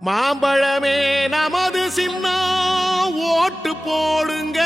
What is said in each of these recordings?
மாம்பழமே நமது சின்னம் ஓட்டு போடுங்க,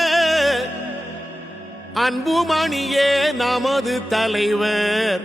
அன்புமணியே நமது தலைவர்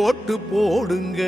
ஓட்டு போடுங்க.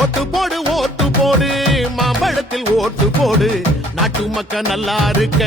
ஓட்டு போடு ஓட்டு போடு மாம்பழத்தில் ஓட்டு போடு, நாட்டு மக்கள் நல்லா இருக்க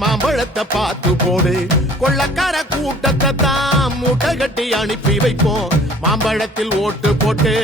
மாம்பழத்தை பார்த்து போடு. கொள்ளக்கார கூட்டத்தை தான் மூட்டை கட்டி அனுப்பி வைப்போம், மாம்பழத்தில் ஓட்டு போட்டு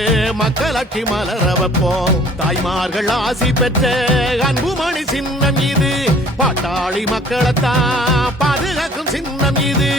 மக்களாட்சி மலர வைப்போம். தாய்மார்கள் ஆசி பெற்ற அன்புமணி சின்னம் இது, பாட்டாளி மக்களைத்தான் பாதுகாக்கும் சின்னம் இது.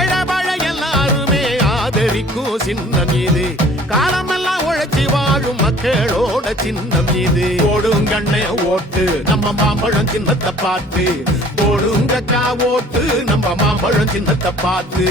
ஏழபழ எல்லாருமே ஆதரிக்கும் சின்னம் இது, காலமெல்லாம் உழைச்சி வாழும் மக்களோட சின்னம் இது. போடுங்கண்ணே ஓட்டு நம்ம மாம்பழம் சின்னத்தை பார்த்து, போடுங்கக்கா ஓட்டு நம்ம மாம்பழம் சின்னத்தை பார்த்து.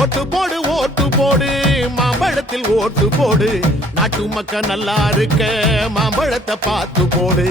ஓட்டு போடு ஓட்டு போடு மாம்பழத்தில் ஓட்டு போடு, நாட்டு மக்கள் நல்லா இருக்க மாம்பழத்தை பார்த்து போடு.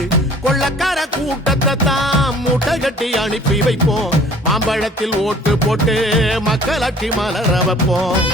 கொள்ளக்கார கூட்டத்தை தான் மூட்டை கட்டி அனுப்பி வைப்போம், மாம்பழத்தில் ஓட்டு போட்டு மக்களாட்சி மலர வைப்போம்.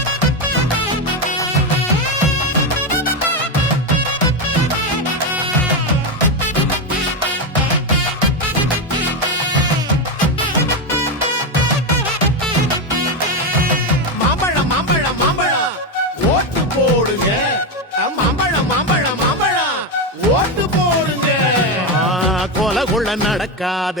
கொள்ள நடக்காத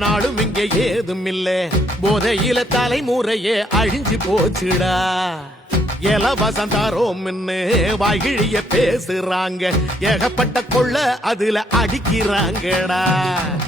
நாடும் இங்க ஏதும் இல்ல, போதையில தலைமுறையே அழிஞ்சு போச்சுடா. இலவசம் தாரோம் வாய்கிழிய பேசுறாங்க, ஏகப்பட்ட கொள்ள அதுல அடிக்கிறாங்கடா.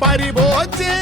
பறிபோச்சே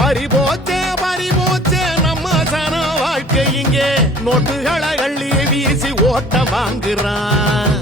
பறிபோச்சே பறிபோச்சே நம்ம சன வாழ்க்கை இங்கே, நோட்டுகளை அள்ளி வீசி ஓட்ட வாங்குறான்.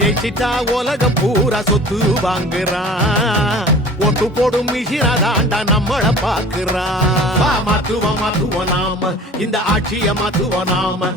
ஜெயிச்சிட்டா உலகம் பூரா சொத்து வாங்குறான், ஓட்டு போடும் மிஷினாதாண்டா நம்மள பாக்குறான். மாத்துவோம் மாத்துவோம் நாம இந்த ஆட்சிய மாத்துவோம் நாம,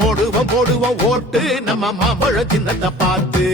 போடுவோம் போடுவோம் ஓட்டு நம்ம மாம்பழ சின்னத்தை பார்த்து.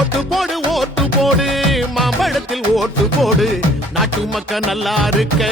ஓட்டு போடு ஓட்டு போடு மாம்பழத்தில் ஓட்டு போடு, நாட்டு மக்கள் நல்லா இருக்க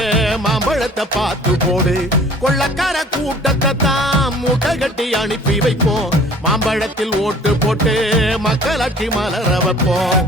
மாம்பழத்தை பார்த்து போடு. கொள்ளக்கார கூட்டத்தை தான் மூட்டை கட்டி அனுப்பி வைப்போம், மாம்பழத்தில் ஓட்டு போட்டு மக்களாட்சி மலர வைப்போம்.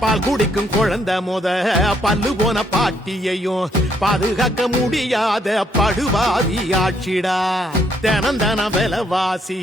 பால் குடிக்கும் குழந்தை முத பல்லு போன பாட்டியையும் பாதுகாக்க முடியாத படுவாதி ஆட்சிடா. தினம் தினம் விலைவாசி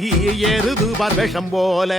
எருது விஷம் போல,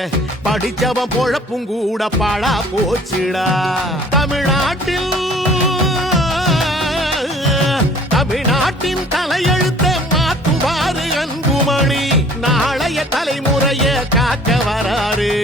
படிச்சவன் பொழப்பும் கூட பாழா போச்சுடா. தமிழ்நாட்டின் தலையெழுத்த மாத்துவாரு அன்புமணி, நாளைய தலைமுறைய காக்க வராரு,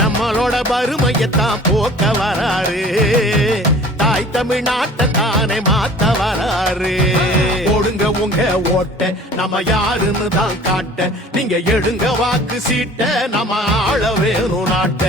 நம்மளோட வறுமையத்தான் போக்க வராரு. தாய் தமிழ்நாட்டை தானே மாத்த வராரு. போடுங்க உங்க ஓட்ட நம்ம யாருன்னு தான் காட்ட, நீங்க எடுங்க வாக்கு சீட்ட நம்ம ஆள வேணும் நாட்ட.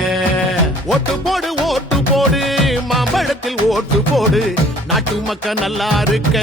ஓட்டு போடு ஓட்டு போடு மாம்பழத்தில் ஓட்டு போடு, நாட்டு மக்கள் நல்லா இருக்க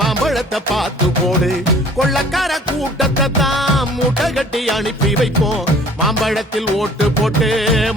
மாம்பழத்தை பார்த்து போடு. கொள்ளக்கார கூட்டத்தை தான் மூட்டை கட்டி அனுப்பி வைப்போம், மாம்பழத்தில் ஓட்டு போட்டு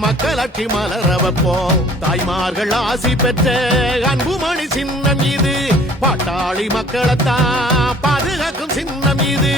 மக்களாட்சி மலர வைப்போம். தாய்மார்கள் ஆசி பெற்ற அன்புமணி சின்னம் இது, பாட்டாளி மக்களைத்தான் பாதுகாக்கும் சின்னம் இது.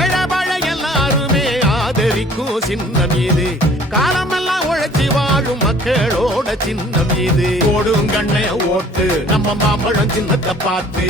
ஏழபழ எல்லாருமே ஆதரிக்கும் சின்னம் இது, காலமெல்லாம் உழைச்சி வாழும் மக்களோட சின்னம் இது. போடுங்கண்ணே ஓட்டு நம்ம மாம்பழம் சின்னத்தை பார்த்து,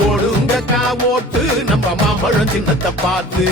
போடுங்கக்கா ஓட்டு நம்ம மாம்பழம் சின்னத்தை பார்த்து.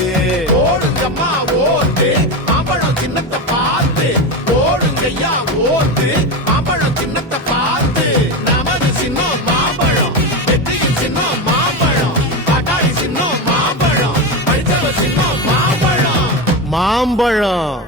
போடுங்கம்மா ஓட்டு மாம்பழம் சின்னத்தை பார்த்து, போடுங்கய்யா ஓட்டு மாம்பழம் சின்னத்தை பார்த்து. நமது சின்னம் மாம்பழம், வெற்றியின் சின்னம் மாம்பழம், பாட்டாளி சின்னம் மாம்பழம். மாம்பழம்